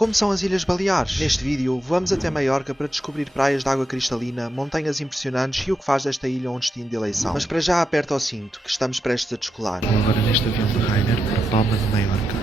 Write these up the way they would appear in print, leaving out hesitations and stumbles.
Como são as Ilhas Baleares? Neste vídeo, vamos até Maiorca para descobrir praias de água cristalina, montanhas impressionantes e o que faz desta ilha um destino de eleição. Mas para já aperta o cinto, que estamos prestes a descolar. Vou agora neste avião de Rainer para Palma de Maiorca.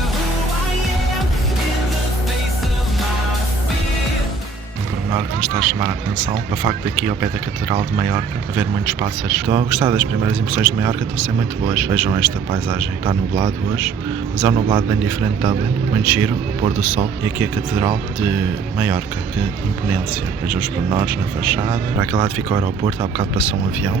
Que me está a chamar a atenção o facto de aqui ao pé da Catedral de Maiorca haver muitos pássaros. Estou a gostar das primeiras impressões de Maiorca, estão a ser muito boas. Vejam esta paisagem, está nublado hoje, mas é um nublado bem diferente de Dublin, muito giro, o pôr do sol, e aqui a Catedral de Maiorca, que imponência. Vejam os pormenores na fachada. Para aquele lado fica o aeroporto, há bocado passou um avião.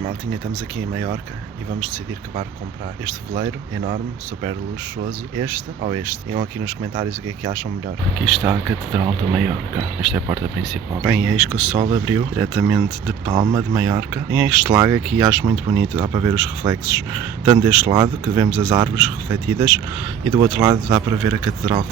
Maltinha, estamos aqui em Maiorca e vamos decidir que barco comprar. Este veleiro enorme, super luxuoso, este ou este. Digam aqui nos comentários o que é que acham melhor. Aqui está a Catedral de Maiorca. Esta é a porta principal. Bem, eis que o sol abriu diretamente de Palma de Maiorca. Tem este lago aqui, acho muito bonito, dá para ver os reflexos. Tanto deste lado, que vemos as árvores refletidas, e do outro lado dá para ver a Catedral.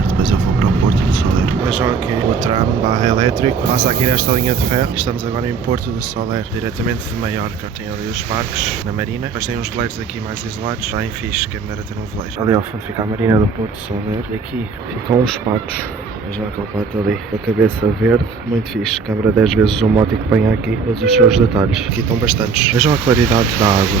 Depois eu vou para o Porto do Soler. Vejam aqui o tram barra elétrico, passa aqui nesta linha de ferro. Estamos agora em Porto do Soler, diretamente de Maiorca. Tem ali os barcos na marina, depois tem uns veleiros aqui mais isolados, bem fixe, quem me dera ter um veleiro. Ali ao fundo fica a marina do Porto do Soler e aqui ficam uns patos. Vejam aquele pato ali com a cabeça verde, muito fixe. Câmara 10 vezes o moto que põe aqui todos os seus detalhes. Aqui estão bastantes. Vejam a claridade da água,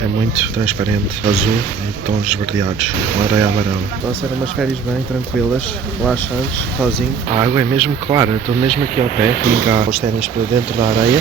é muito transparente, azul em tons esverdeados, com areia amarela. Estão a ser umas férias bem tranquilas, relaxantes, sozinho. A água é mesmo clara, estou mesmo aqui ao pé, vim cá os ténis para dentro da areia,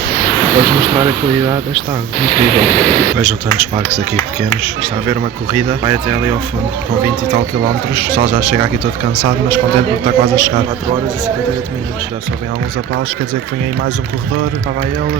para mostrar a qualidade desta água. Incrível. Vejam tantos barcos aqui pequenos. Está a haver uma corrida, vai até ali ao fundo, com 20 e tal quilómetros. O pessoal já chega aqui todo cansado, mas contente porque está quase a chegar. 4 horas e 58 minutos. Já só vem alguns apalos, quer dizer que vem aí mais um corredor. Estava aí ele.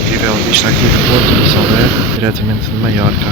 Incrível vista aqui do Porto do Soler, diretamente de Maiorca.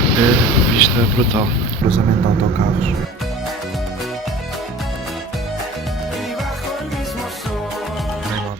Vista brutal. Cruzamento de autocarros.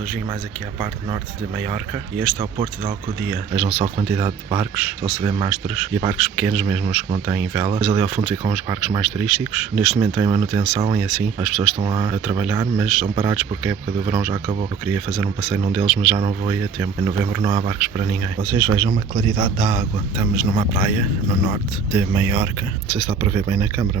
Hoje vim mais aqui à parte norte de Maiorca e este é o Porto de Alcudia. Vejam só a quantidade de barcos, só se vê mastros e barcos pequenos, mesmo os que não têm vela. Mas ali ao fundo ficam os barcos mais turísticos. Neste momento tem manutenção e assim, as pessoas estão lá a trabalhar, mas estão parados porque a época do verão já acabou. Eu queria fazer um passeio num deles, mas já não vou ir a tempo. Em novembro não há barcos para ninguém. Vocês vejam uma claridade da água. Estamos numa praia no norte de Maiorca. Não sei se está para ver bem na câmara,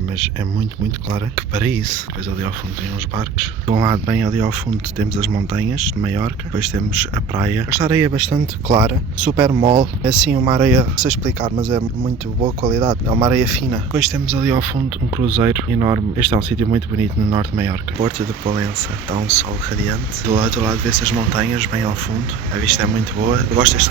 mas é muito clara. Que paraíso. Depois ali ao fundo tem uns barcos. De um lado, bem ali ao fundo, temos as montanhas de Maiorca, depois temos a praia. Esta areia é bastante clara, super mole, é assim uma areia, não sei explicar, mas é muito boa qualidade, é uma areia fina. Depois temos ali ao fundo um cruzeiro enorme. Este é um sítio muito bonito no norte de Maiorca. Porto de Polença, está um sol radiante. Do outro lado vê-se as montanhas bem ao fundo, a vista é muito boa. Eu gosto deste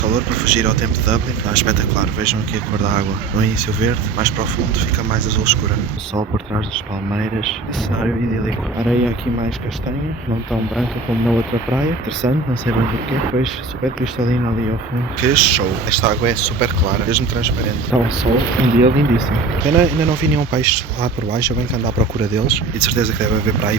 calor para fugir ao tempo de Dublin, está espetacular. Vejam aqui a cor da água, no início verde, mais para o fundo fica mais azul escura. O sol por trás das palmeiras, cenário idílico. A areia aqui mais castanha, não tão branca como na outra praia. Interessante, não sei bem porquê. Depois super cristalina ali ao fundo. Que show! Esta água é super clara, mesmo transparente. Está um sol, um dia lindíssimo. Ainda não vi nenhum peixe lá por baixo, eu venho que andar à procura deles e de certeza que deve haver para aí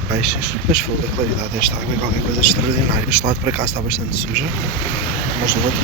peixes. Mas fogo, a claridade desta água é qualquer coisa extraordinária. Este lado para cá está bastante suja, mas do outro,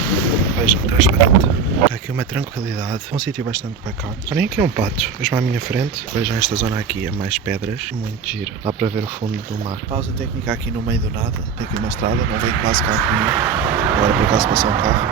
vejam, transparente. Está aqui uma tranquilidade, um sítio bastante bacana. Olhem aqui um pato, mesmo à minha frente. Vejam esta zona aqui, é mais pedras, muito giro. Dá para ver o fundo do mar. Pausa técnica aqui no meio do nada, tem aqui uma estrada, não veio quase carro nenhum. Agora por acaso passou um carro.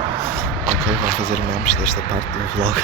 Ok, vamos fazer memes desta parte do vlog.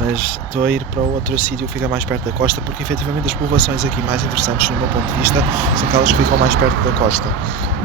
Mas estou a ir para outro sítio que fica mais perto da costa, porque efetivamente as povoações aqui mais interessantes no meu ponto de vista são aquelas que ficam mais perto da costa.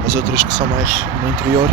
As outras que são mais no interior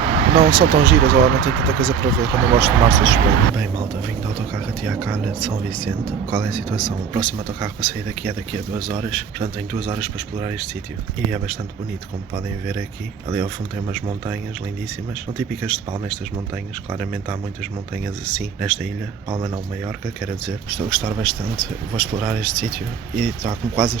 não são tão giras ou não tem tanta coisa para ver, quando eu gosto de mar se suspeito. Bem malta, vim de autocarro até à calha de São Vicente. Qual é a situação? O próximo autocarro para sair daqui é daqui a 2 horas, portanto tenho 2 horas para explorar este sítio. E é bastante bonito, como podem ver aqui. Ali ao fundo tem umas montanhas lindíssimas, são típicas de Palma estas montanhas, claramente há muitas montanhas assim nesta ilha. Palma não, Maiorca, quero dizer. Estou a gostar bastante, vou explorar este sítio e está como quase a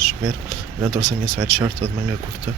chover. Eu não trouxe a minha sweatshirt, estou de manga curta.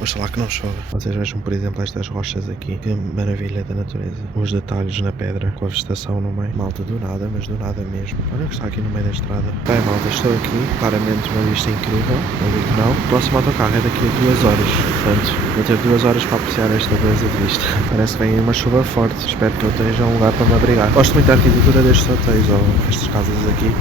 Oxalá que não chova. Vocês vejam, por exemplo, estas rochas aqui. Que maravilha da natureza. Os detalhes na pedra, com a vegetação no meio. Malta, do nada, mas do nada mesmo. Olha o que está aqui no meio da estrada. Bem, malta, estou aqui. Claramente uma vista incrível. Não digo não. O próximo autocarro é daqui a 2 horas. Portanto, vou ter 2 horas para apreciar esta beleza de vista. Parece que vem aí uma chuva forte. Espero que eu esteja um lugar para me abrigar. Gosto muito da arquitetura destes hotéis, ou estas casas aqui.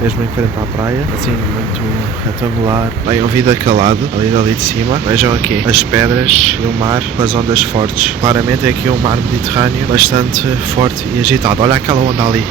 Mesmo em frente à praia. Assim, muito retangular. Bem, ouvido calado. Ali de cima. Vejam aqui as pedras e o mar com as ondas fortes. Claramente é aqui um mar Mediterrâneo bastante forte e agitado. Olha aquela onda ali.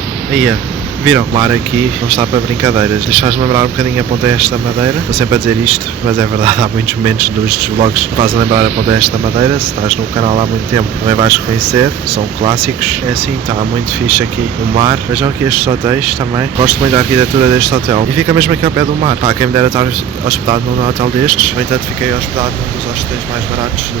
Aí, viram? O mar aqui não está para brincadeiras. Deixares-me lembrar um bocadinho a Ponta Esta Madeira. Estou sempre a dizer isto, mas é verdade, há muitos momentos dos vlogs que fazem lembrar a Ponta Esta Madeira. Se estás no canal há muito tempo, também vais reconhecer. São clássicos. É assim, está muito fixe aqui o mar. Vejam aqui estes hotéis também. Gosto muito da arquitetura deste hotel. E fica mesmo aqui ao pé do mar. Pá, quem me dera estar hospedado num hotel destes. No entanto, fiquei hospedado num dos hotéis mais baratos do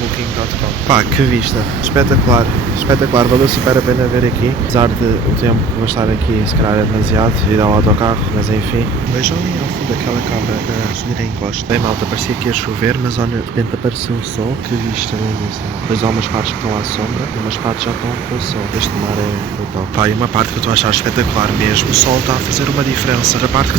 Booking.com. Pá, que vista. Espetacular. Espetacular. Valeu super a pena ver aqui. Apesar de o tempo que vou estar aqui, se calhar é demasiado devido ao autocarro, mas enfim. Vejam ali ao fundo daquela cabra a subir a encosta. Bem, malta, parecia que ia chover, mas olha, de repente apareceu o sol. Que vista lindíssima. Depois há umas partes que estão à sombra e umas partes já estão com o sol. Este mar é brutal. Pá, e uma parte que eu estou a achar espetacular mesmo. O sol está a fazer uma diferença. A parte que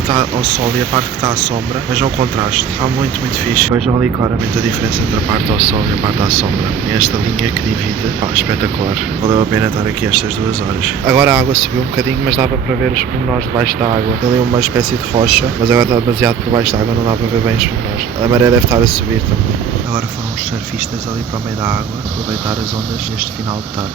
está ao sol e a parte que está à sombra. Vejam o contraste. Está muito, muito fixe. Vejam ali claramente a diferença entre a parte ao sol e a parte à sombra. É esta linha que divide. Pá, espetacular. Valeu a pena estar aqui estas 2 horas. Agora a água subiu um bocadinho, mas dava para ver os pormenores debaixo da água. Tem ali uma espécie de rocha, mas agora está demasiado por baixo da água, não dá para ver bem os pormenores. A maré deve estar a subir também. Agora foram os surfistas ali para o meio da água, aproveitar as ondas neste final de tarde.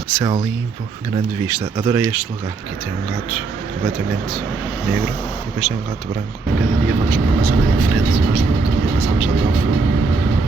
Céu limpo, grande vista. Adorei este lugar. Aqui tem um gato completamente negro e depois tem um gato branco. Cada dia vamos para uma zona diferente. Nós no outro dia passámos ali ao fundo.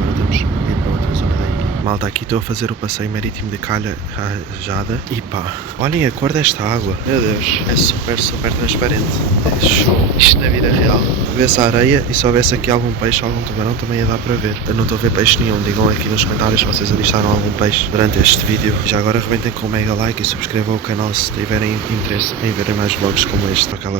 Agora estamos a ir para outra zona da ilha. Malta, aqui estou a fazer o passeio marítimo de Calha Rajada e pá, olhem a cor desta água, meu Deus, é super, super transparente, é show. Isto na vida real, vê-se a areia e se houvesse aqui algum peixe ou algum tubarão também ia dar para ver. Eu não estou a ver peixe nenhum, digam aqui nos comentários se vocês avistaram algum peixe durante este vídeo. Já agora arrebentem com um mega like e subscrevam o canal se tiverem interesse em verem mais vlogs como este. Aquela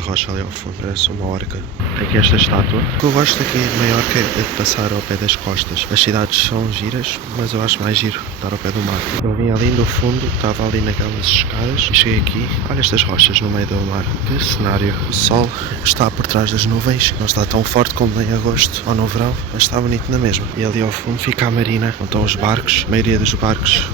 rocha ali ao fundo, parece uma orca. Tem aqui esta estátua. O que eu gosto aqui de Maiorca é de passar ao pé das costas. As cidades são giras, mas eu acho mais giro estar ao pé do mar. Eu vim ali do fundo, estava ali naquelas escadas e cheguei aqui. Olha estas rochas no meio do mar. Que cenário. O sol está por trás das nuvens, não está tão forte como em agosto ou no verão, mas está bonito na mesma. E ali ao fundo fica a marina, onde estão os barcos. A maioria dos barcos,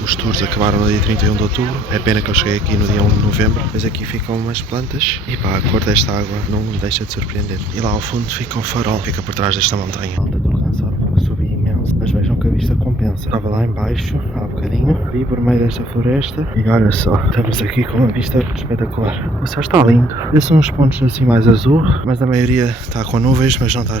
os tours acabaram no dia 31 de outubro. É pena que eu cheguei aqui no dia 1 de novembro. Depois aqui ficam umas plantas e pá, a cor desta água não me deixa de surpreender. E lá ao fundo fica o farol, fica por trás desta montanha. Estou cansado porque subi imenso, mas vejam que a vista compensa. Estava lá em baixo há bocadinho, vi por meio desta floresta e olha só, estamos aqui com uma vista espetacular. O céu está lindo, esses são uns pontos assim mais azul, mas a maioria está com nuvens, mas não está a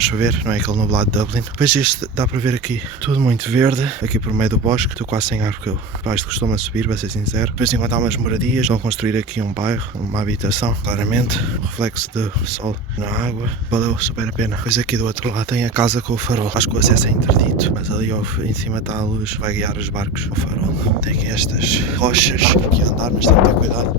chover, não é aquele nublado de Dublin. Depois este dá para ver aqui tudo muito verde, aqui por meio do bosque, estou quase sem ar porque isto costuma subir, para ser sincero. Depois enquanto há umas moradias, vão construir aqui um bairro, uma habitação, claramente, o reflexo do sol na água, valeu super a pena. Depois aqui do outro lado tem a casa com o farol, acho que o acesso é interdito, mas ali em cima está a luz, vai guiar os barcos ao farol. Tem aqui estas rochas aqui a andar, mas tem que ter cuidado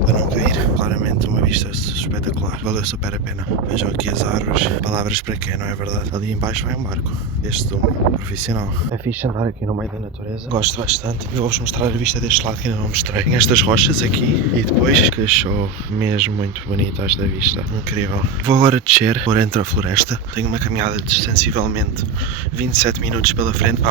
para não cair. Claramente uma vista espetacular, valeu super a pena. Vejam aqui as árvores, palavras para quê, não é verdade? Ali em baixo vai um barco, este de um profissional. É fixe andar aqui no meio da natureza, gosto bastante. Eu vou-vos mostrar a vista deste lado que ainda não mostrei. Tem estas rochas aqui e depois que show, mesmo muito bonita esta vista, incrível. Vou agora descer por entre a floresta, tenho uma caminhada de sensivelmente 27 minutos pela frente para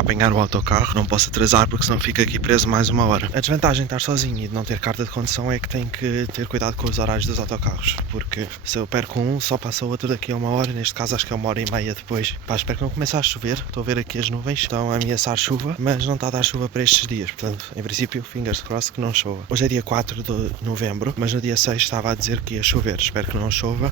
apanhar o autocarro, não posso atrasar porque senão fico aqui preso mais uma hora. A desvantagem de estar sozinho e de não ter carta de condução é que tenho que ter cuidado com os horários dos autocarros, porque se eu perco um, só passa o outro daqui a uma hora, neste caso acho que é 1h30 depois. Pá, espero que não comece a chover, estou a ver aqui as nuvens, estão a ameaçar chuva, mas não está a dar chuva para estes dias, portanto, em princípio, fingers crossed que não chova. Hoje é dia 4 de novembro, mas no dia 6 estava a dizer que ia chover, espero que não chova.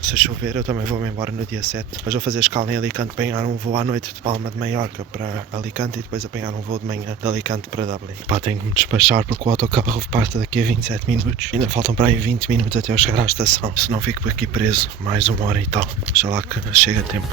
Se chover eu também vou-me embora no dia 7, mas vou fazer escala em Alicante, apanhar um voo à noite de Palma de Maiorca para Alicante e depois apanhar um voo de manhã de Alicante para Dublin. Pá, tenho que me despachar porque o autocarro parte daqui a 27 minutos, ainda faltam para aí 20 minutos até eu chegar à estação, senão fico aqui preso mais 1h e tal. Oxalá que chegue a tempo.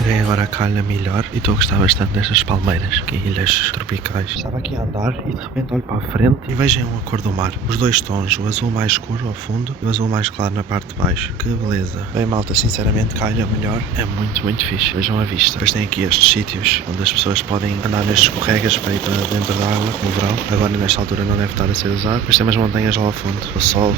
Cheguei agora a Calha melhor e estou a gostar bastante destas palmeiras, que ilhas tropicais. Estava aqui a andar e de repente olho para a frente e vejo a cor do mar. Os dois tons, o azul mais escuro ao fundo e o azul mais claro na parte de baixo. Que beleza. Bem malta, sinceramente Calha melhor é muito fixe. Vejam a vista. Depois tem aqui estes sítios onde as pessoas podem andar nestes escorregas para ir para dentro da água no verão. Agora nesta altura não deve estar a ser usado. Depois tem umas montanhas lá ao fundo, o sol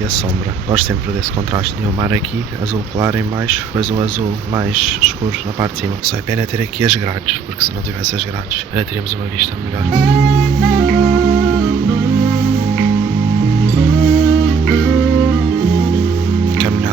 e a sombra. Gosto sempre desse contraste. E o mar aqui, azul claro em baixo, depois o azul mais escuro na parte de cima. Só é pena ter aqui as grades, porque se não tivesse as grades, ainda teríamos uma vista melhor.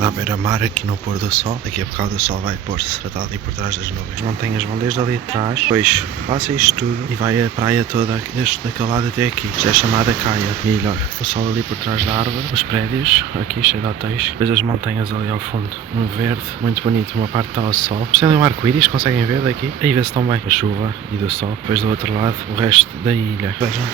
À beira-mar aqui no pôr do sol. Daqui a bocado o sol vai pôr-se, já está ali por trás das nuvens. As montanhas vão desde ali atrás, depois passa isto tudo e vai a praia toda desde daquele lado até aqui. Isto é chamada Caia. Melhor. O sol ali por trás da árvore, os prédios, aqui cheio de hotéis, depois as montanhas ali ao fundo. Um verde muito bonito, uma parte está ao sol. Depois tem ali um arco-íris, conseguem ver daqui? Aí vê-se tão bem a chuva e do sol. Depois do outro lado, o resto da ilha. Vejam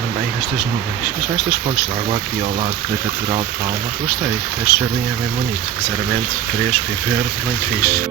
também estas nuvens. Mas estas fontes de água aqui ao lado da Catedral de Palma. Gostei. Este jardim é bem bonito. Sinceramente, fresco e verde, muito fixe.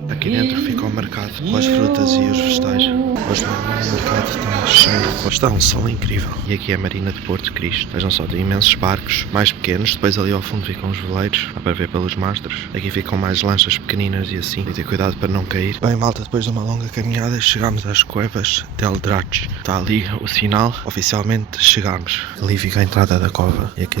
Aqui dentro fica o mercado com as frutas e os vegetais. Hoje o mercado está cheio. Hoje está um sol incrível. E aqui é a Marina de Porto Cristo. Vejam só, tem imensos barcos mais pequenos. Depois ali ao fundo ficam os veleiros. Dá para ver pelos mastros. Aqui ficam mais lanchas pequeninas e assim. E ter cuidado para não cair. Bem malta, depois de uma longa caminhada chegámos às cuevas del Drache. Está ali o sinal. Oficialmente chegámos. Ali fica a entrada da cova. E aqui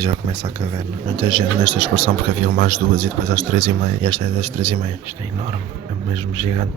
já começa a caverna. Muita gente nesta excursão porque havia umas duas e depois às 3h30. E esta é das 3h30. Isto é enorme. É mesmo gigante.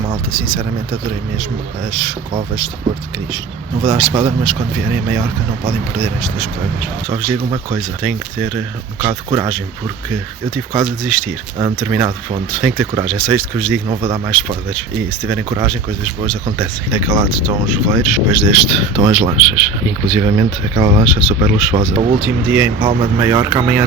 Malta, sinceramente adorei mesmo as covas de Porto Cristo. Não vou dar spoiler, mas quando vierem a Maiorca não podem perder estas coisas. Só vos digo uma coisa, têm que ter um bocado de coragem, porque eu tive quase a desistir a um determinado ponto. Tem que ter coragem, é só isto que vos digo, não vou dar mais spoilers. E se tiverem coragem, coisas boas acontecem. Daquele lado estão os veleiros, depois deste estão as lanchas. Inclusivamente aquela lancha super luxuosa. O último dia em Palma de Maiorca, amanhã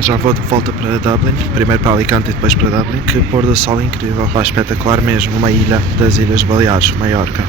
já vou de volta para Dublin. Primeiro para Alicante e depois para Dublin. Que pôr do sol incrível, vai espetacular mesmo, uma ilha das Ilhas Baleares, Maiorca.